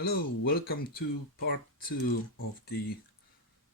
Hello, welcome to part 2 of the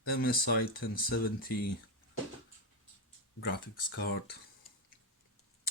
MSI 1070 graphics card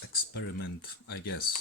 experiment, I guess.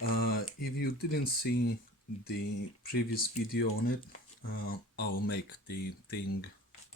If you didn't see the previous video on it, I'll make the thing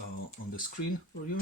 on the screen for you.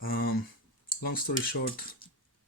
Long story short,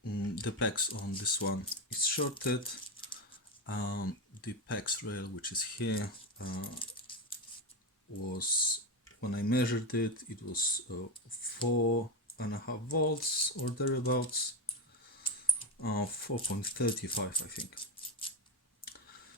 the PEX on this one is shorted. The PEX rail, which is here, was, when I measured it, it was 4.5 volts or thereabouts, 4.35 I think.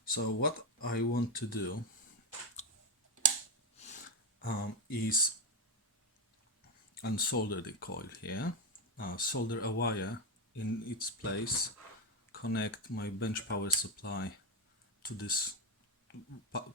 So what I want to do is unsolder the coil here, solder a wire in its place, connect my bench power supply to this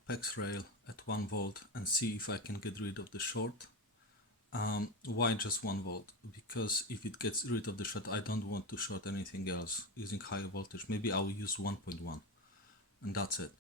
PEX rail at 1 volt and see if I can get rid of the short. Why just 1 volt? Because if it gets rid of the short, I don't want to short anything else using higher voltage. Maybe I'll use 1.1 and that's it.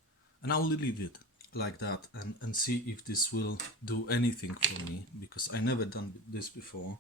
And I'll leave it like that and see if this will do anything for me, because I never done this before.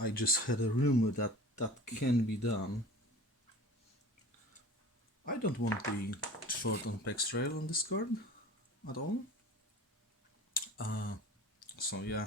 I just had a rumor that that can be done. I don't want the short on PEX rail on this card at all. So yeah.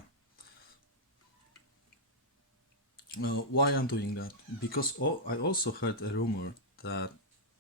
Why I'm doing that? Because I also heard a rumor that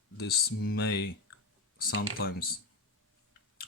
this may sometimes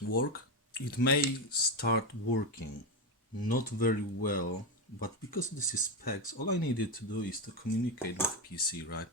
work. It may start working, not very well, but because this is PEX, all I needed to do is to communicate with PC, right?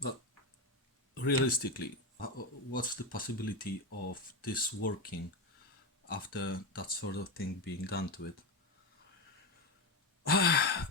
But realistically, what's the possibility of this working after that sort of thing being done to it?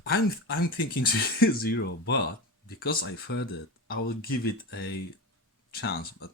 I'm thinking 0, but because I've heard it, I will give it a chance. But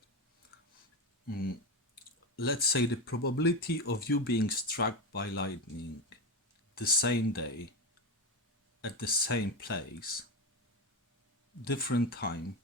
let's say the probability of you being struck by lightning the same day, at the same place, different time,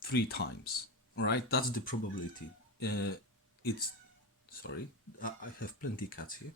3 times, right? That's the probability. It's, sorry, I have plenty cats here.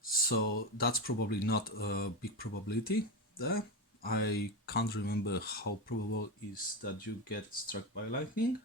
So that's probably not a big probability there. I can't remember how probable is that you get struck by lightning,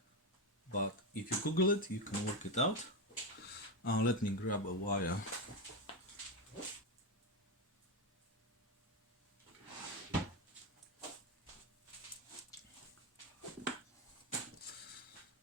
but if you Google it, you can work it out. Let me grab a wire.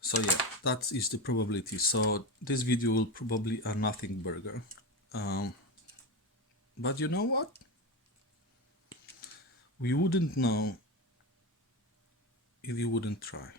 So yeah, that is the probability. So this video will probably a nothing burger. But you know what? We wouldn't know if you wouldn't try.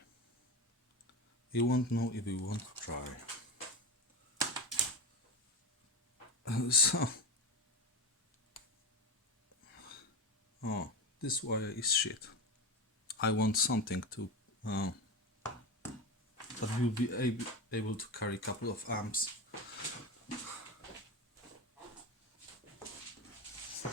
You won't know if you won't try. So, oh, this wire is shit. I want something to that will be able to carry a couple of amps.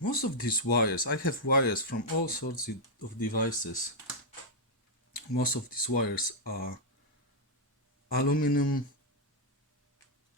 Most of these wires, I have wires from all sorts of devices. Most of these wires are aluminum,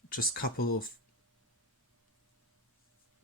just couple of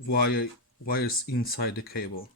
wires inside the cable.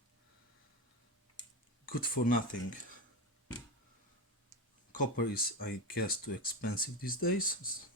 Good for nothing. Copper is, I guess, too expensive these days.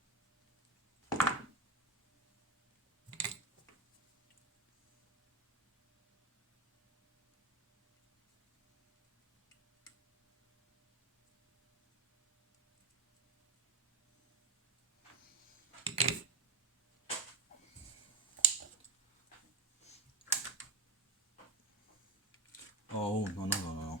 Oh, no.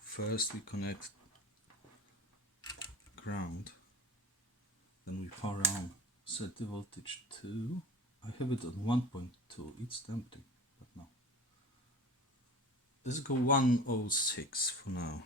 First we connect ground, then we power on, set the voltage to, I have it on 1.2, it's tempting, but no. Let's go 106 for now.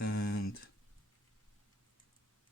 And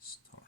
start.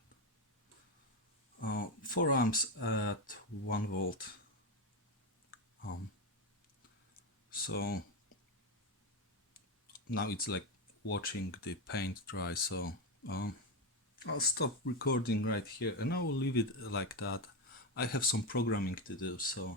4 amps at 1 volt. So now it's like watching the paint dry, so I'll stop recording right here and I will leave it like that. I have some programming to do, so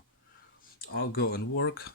I'll go and work,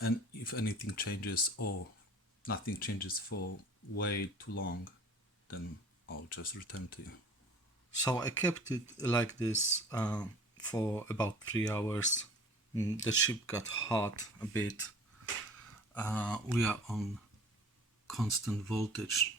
and if anything changes or nothing changes for way too long, then I'll just return to you. So I kept it like this for about 3 hours. The chip got hot a bit. We are on constant voltage,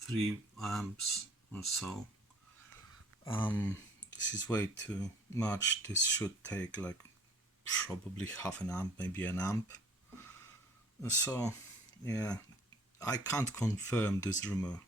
3 amps or so. This is way too much. This should take like probably half an amp, maybe an amp. So yeah, I can't confirm this rumor.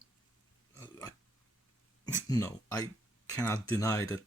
No, I cannot deny that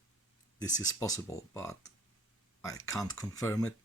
this is possible, but I can't confirm it,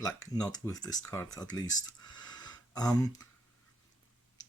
like not with this card at least.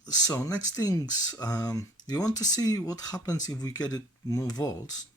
So next things, you want to see what happens if we get it more volts?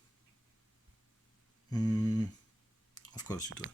Of course you do.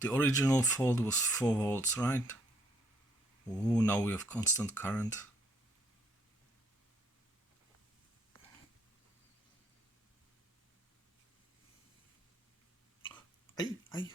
The original fault was 4 volts, right? Ooh, now we have constant current. Ay,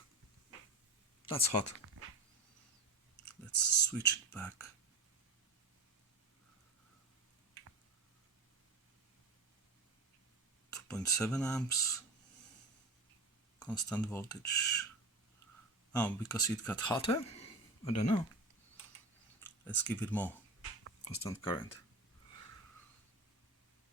that's hot. Let's switch it back. .7 amps, constant voltage. Oh, because it got hotter? I don't know. Let's give it more constant current.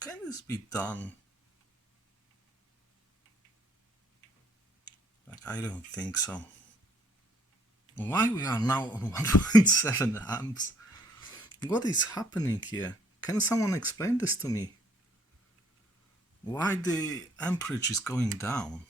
Can this be done? Like, I don't think so. Why we are now on 1.7 amps? What is happening here? Can someone explain this to me? Why the amperage is going down?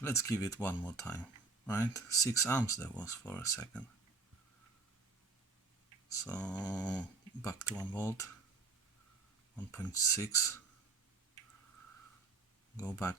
Let's give it one more time, right? 6 amps there was for a second. So back to 1 volt, 1.6, go back.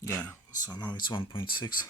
Yeah, so now it's 1.6.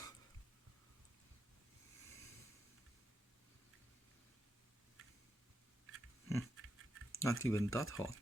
Not even that hot.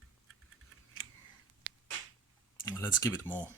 Let's give it more.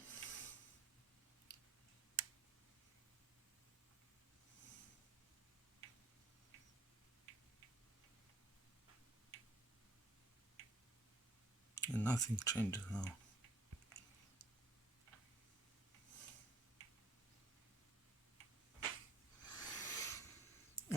And nothing changes now.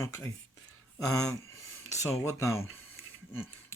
Okay, so what now?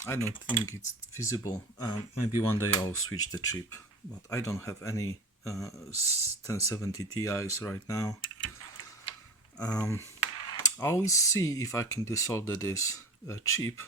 I don't think it's feasible. Maybe one day I'll switch the chip, but I don't have any 1070 Ti's right now. I'll see if I can desolder this chip,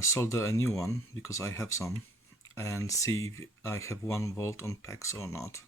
solder a new one because I have some, and see if I have 1 volt on PEX or not.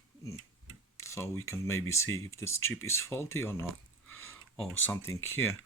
So we can maybe see if this chip is faulty or not, or something here.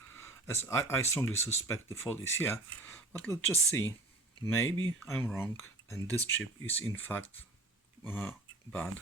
As I strongly suspect the fault is here, but let's just see. Maybe I'm wrong and this chip is in fact bad.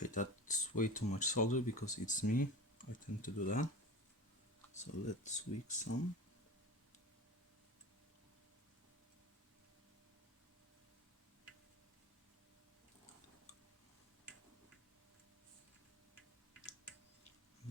Okay, that's way too much solder because it's me. I tend to do that. So let's tweak some.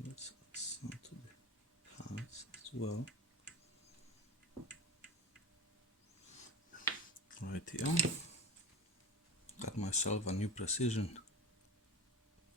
Let's add some to the pads as well. Right here. Got myself a new precision.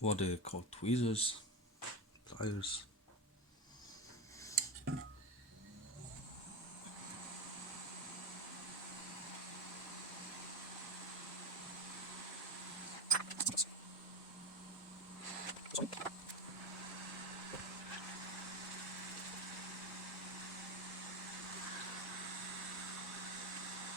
What they call tweezers, pliers.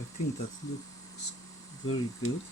I think that looks very good.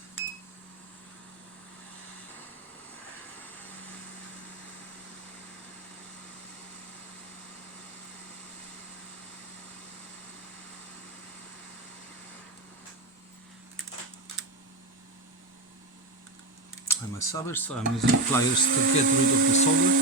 I'm a savage, so I'm using pliers to get rid of the solder,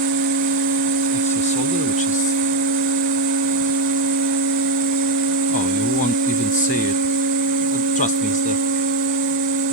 extra solder, which is, oh, you won't even see it. Trust me, it's the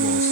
walls.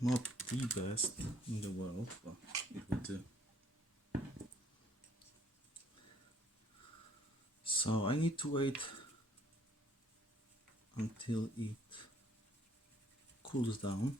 Not the best in the world, but it will do. So I need to wait until it cools down.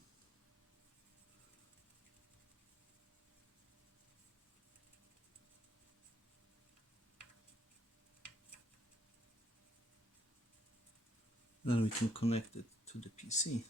Then we can connect it to the PC.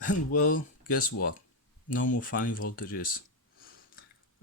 And well, guess what? No more funny voltages.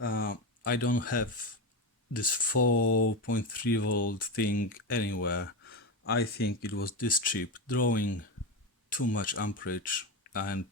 I don't have this 4.3 volt thing anywhere. I think it was this cheap, drawing too much amperage and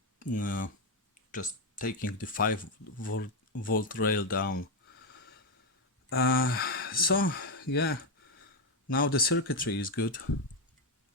just taking the 5 volt rail down. So yeah, now the circuitry is good.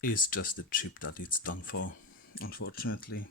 It's just the chip that it's done for, unfortunately.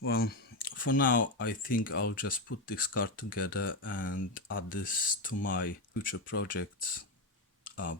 Well, for now I think I'll just put this card together and add this to my future projects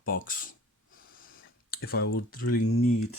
box. If I would really need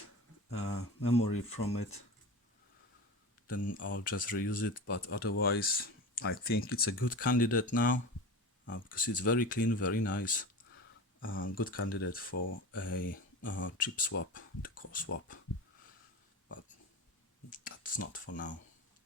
memory from it, then I'll just reuse it, but otherwise I think it's a good candidate now because it's very clean, very nice. Good candidate for a chip swap, the core swap, but that's not for now.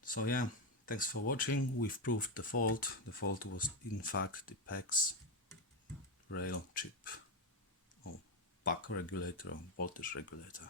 So yeah, thanks for watching. We've proved the fault. The fault was in fact the PEX rail chip or buck regulator or voltage regulator.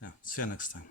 Yeah, see you next time.